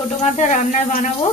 ছোট মাথা রান্নায় বানাবো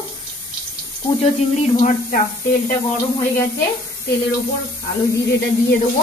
কুচো চিংড়ির ভর্তা। তেলটা গরম হয়ে গেছে, তেলের ওপর কালো জিরেটা দিয়ে দেবো।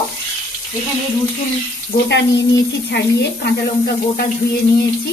এখানে রসুন গোটা নিয়ে নিয়েছি ছাড়িয়ে, কাঁচা লঙ্কা গোটা ধুয়ে নিয়েছি,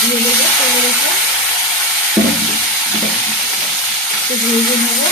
দিয়ে দেবো তেলের ওপর। ভেজে নেবো।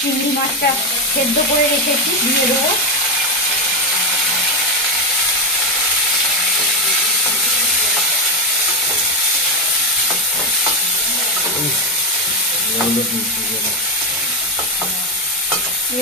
চিংড়ি মাছটা সেদ্ধ করে রেখেছি, দিয়ে দেবো।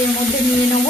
এর মধ্যে নিয়ে নেব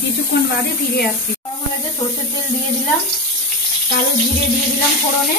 কিছুক্ষণ বাদে ফিরে আসছি। সর্ষের তেল দিয়ে দিলাম, কালো জিরে দিয়ে দিলাম ফোড়নে,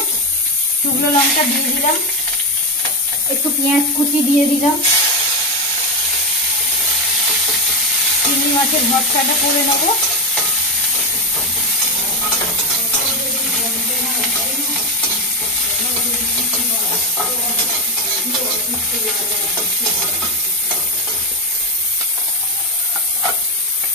শুকনো লঙ্কা দিয়ে দিলাম, একটু পেঁয়াজ কুচি দিয়ে দিলাম। চিংড়ি মাছের ভর্তাটা করে নেব।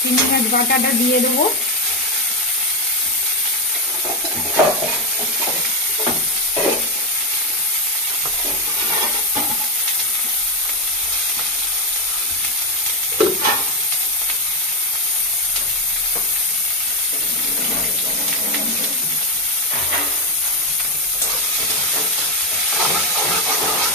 চিংড়ি মাছ বাটাটা দিয়ে দেবো।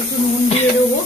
একটু নুন দিয়ে দেবো।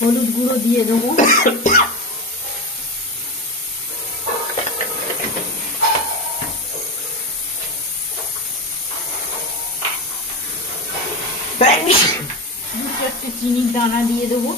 হলুদ গুঁড়ো দিয়ে দেবো। দু চারটে চিনির দানা দিয়ে দেবো।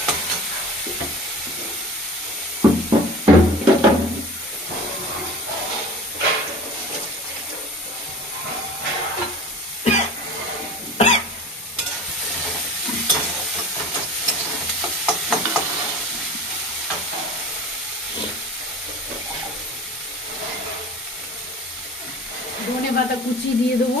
ধনে পাতা কুচি দিয়ে দেবো,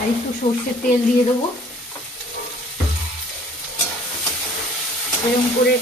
আর একটু সর্ষের তেল দিয়ে দেবো। এরকম করে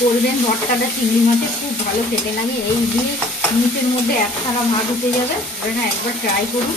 করবেন ভর্তাটা, চিংড়ি মাছের খুব ভালো খেতে লাগে। এই দিয়ে নিচের মধ্যে এক থালা ভাত উঠে যাবে। আপনারা একবার ট্রাই করুন,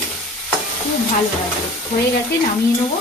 খুব ভালো লাগে। হয়ে গেছে, নামিয়ে নেবো।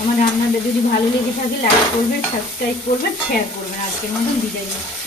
আমার রান্নাটা যদি ভালো লেগে থাকে লাইক করবেন, সাবস্ক্রাইব করবেন, শেয়ার করবেন। আজকের মতন বিদায় নিচ্ছি।